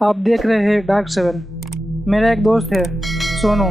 आप देख रहे हैं डार्क 7। मेरा एक दोस्त है सोनू।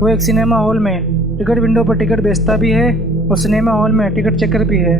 वो एक सिनेमा हॉल में टिकट विंडो पर टिकट बेचता भी है और सिनेमा हॉल में टिकट चेकर भी है।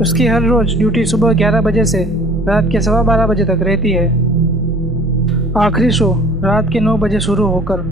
उसकी हर रोज़ ड्यूटी सुबह 11 बजे से रात के 12:15 बजे तक रहती है। आखिरी शो रात के 9 बजे शुरू होकर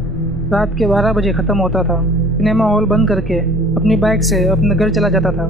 रात के 12 बजे ख़त्म होता था। सिनेमा हॉल बंद करके अपनी बाइक से अपने घर चला जाता था।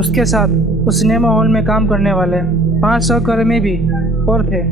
उसके साथ उस सिनेमा हॉल में काम करने वाले 5 सहकर्मी भी और थे।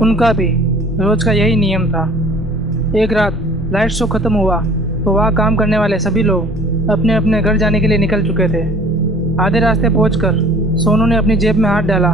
उनका भी रोज़ का यही नियम था। एक रात लाइट शो ख़त्म हुआ तो वहाँ काम करने वाले सभी लोग अपने अपने घर जाने के लिए निकल चुके थे। आधे रास्ते पहुंचकर सोनू ने अपनी जेब में हाथ डाला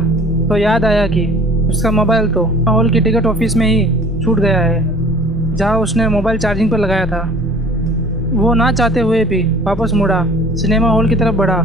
तो याद आया कि उसका मोबाइल तो हॉल की टिकट ऑफिस में ही छूट गया है, जहाँ उसने मोबाइल चार्जिंग पर लगाया था। वो ना चाहते हुए भी वापस मुड़ा, सिनेमा हॉल की तरफ बढ़ा,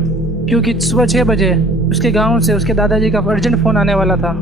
क्योंकि सुबह 6 बजे उसके गांव से उसके दादाजी का अर्जेंट फ़ोन आने वाला था।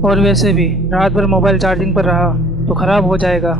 और वैसे भी रात भर मोबाइल चार्जिंग पर रहा तो ख़राब हो जाएगा।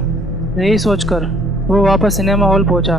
यही सोचकर वो वापस सिनेमा हॉल पहुंचा।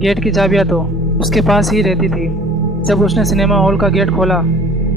गेट की चाबियां तो उसके पास ही रहती थी। जब उसने सिनेमा हॉल का गेट खोला,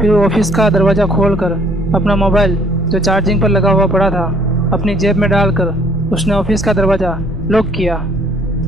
फिर ऑफिस का दरवाज़ा खोलकर अपना मोबाइल जो चार्जिंग पर लगा हुआ पड़ा था अपनी जेब में डालकर उसने ऑफिस का दरवाज़ा लॉक किया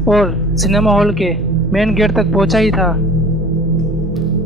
और सिनेमा हॉल के मेन गेट तक पहुंचा ही था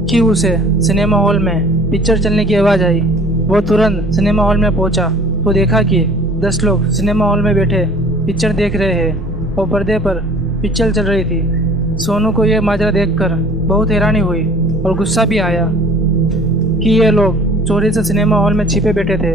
कि उसे सिनेमा हॉल में पिक्चर चलने की आवाज़ आई। वो तुरंत सिनेमा हॉल में पहुंचा तो देखा कि 10 लोग सिनेमा हॉल में बैठे पिक्चर देख रहे हैं और पर्दे पर पिक्चर चल रही थी। सोनू को यह माजरा देखकर बहुत हैरानी हुई और गुस्सा भी आया कि ये लोग चोरी से सिनेमा हॉल में छिपे बैठे थे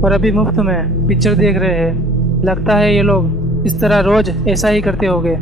और अभी मुफ्त में पिक्चर देख रहे हैं। लगता है ये लोग इस तरह रोज़ ऐसा ही करते होंगे,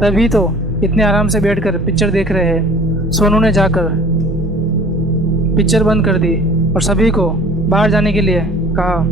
तभी तो इतने आराम से बैठकर पिक्चर देख रहे हैं। सोनू ने जाकर पिक्चर बंद कर दी और सभी को बाहर जाने के लिए कहा,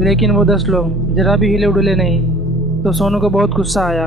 लेकिन वो 10 लोग जरा भी हिले डुले नहीं। तो सोनू को बहुत गुस्सा आया।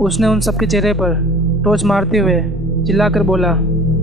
उसने उन सबके चेहरे पर टॉर्च मारते हुए चिल्लाकर बोला,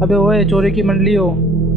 अबे ओए चोरी की मंडली हो,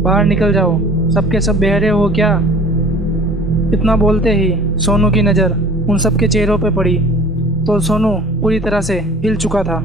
बाहर निकल जाओ, सबके सब बहरे हो क्या? इतना बोलते ही सोनू की नज़र उन सबके चेहरों पर पड़ी तो सोनू पूरी तरह से हिल चुका था।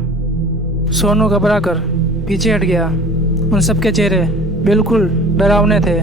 सोनू घबरा कर पीछे हट गया। उन सबके चेहरे बिल्कुल डरावने थे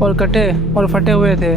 और कटे और फटे हुए थे।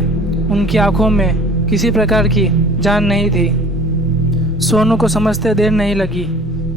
उनकी आंखों में किसी प्रकार की जान नहीं थी। सोनू को समझते देर नहीं लगी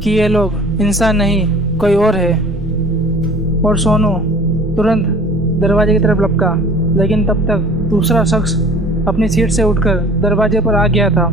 कि ये लोग इंसान नहीं कोई और है और सोनू तुरंत दरवाजे की तरफ लपका, लेकिन तब तक दूसरा शख्स अपनी सीट से उठकर दरवाजे पर आ गया था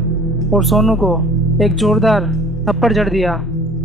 और सोनू को एक जोरदार थप्पड़ जड़ दिया।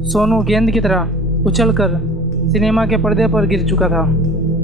सोनू गेंद की तरह उछलकर सिनेमा के पर्दे पर गिर चुका था।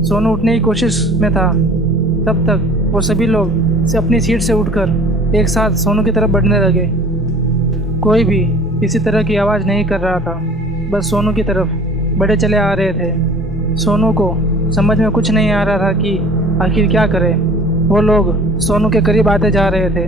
सोनू उठने की कोशिश में था, तब तक वो सभी लोग से अपनी सीट से उठकर एक साथ सोनू की तरफ बढ़ने लगे। कोई भी किसी तरह की आवाज़ नहीं कर रहा था, बस सोनू की तरफ बढ़े चले आ रहे थे। सोनू को समझ में कुछ नहीं आ रहा था कि आखिर क्या करे। वो लोग सोनू के करीब आते जा रहे थे।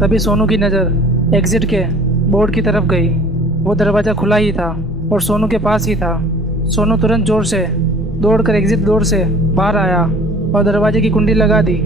तभी सोनू की नज़र एग्ज़िट के बोर्ड की तरफ गई। वो दरवाज़ा खुला ही था और सोनू के पास ही था। सोनू तुरंत ज़ोर से दौड़कर एग्ज़िट डोर से बाहर आया और दरवाजे की कुंडी लगा दी।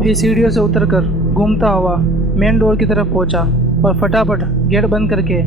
फिर सीढ़ियों से उतरकर घूमता हुआ मेन डोर की तरफ पहुंचा और फटाफट गेट बंद करके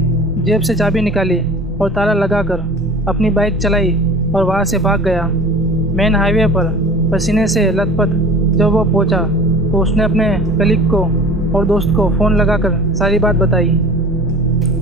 जेब से चाबी निकाली और ताला लगाकर अपनी बाइक चलाई और वहां से भाग गया। मेन हाईवे पर पसीने से लथपथ जब वो पहुंचा तो उसने अपने कलीग को और दोस्त को फ़ोन लगाकर सारी बात बताई।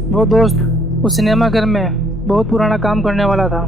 वो दोस्त उस सिनेमा घर में बहुत पुराना काम करने वाला था।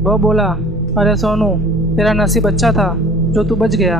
वो बोला, अरे सोनू, तेरा नसीब अच्छा था जो तू बच गया।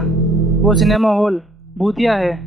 वो सिनेमा हॉल भूतिया है।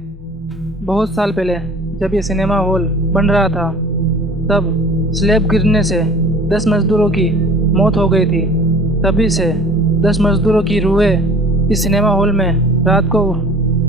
बहुत साल पहले जब ये सिनेमा हॉल बन रहा था तब स्लैब गिरने से 10 मज़दूरों की मौत हो गई थी। तभी से 10 मज़दूरों की रूहें इस सिनेमा हॉल में रात को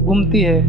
घूमती है।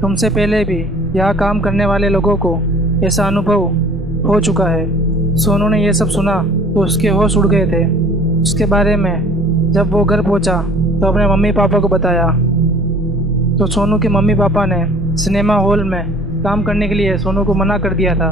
तुमसे पहले भी यहाँ काम करने वाले लोगों को ऐसा अनुभव हो चुका है। सोनू ने यह सब सुना तो उसके होश उड़ गए थे। उसके बारे में जब वो घर पहुँचा तो अपने मम्मी पापा को बताया तो सोनू के मम्मी पापा ने सिनेमा हॉल में काम करने के लिए सोनू को मना कर दिया था।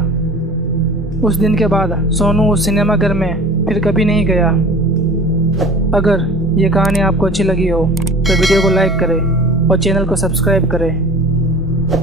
उस दिन के बाद सोनू उस सिनेमा घर में फिर कभी नहीं गया। अगर ये कहानी आपको अच्छी लगी हो तो वीडियो को लाइक करें और चैनल को सब्सक्राइब करें।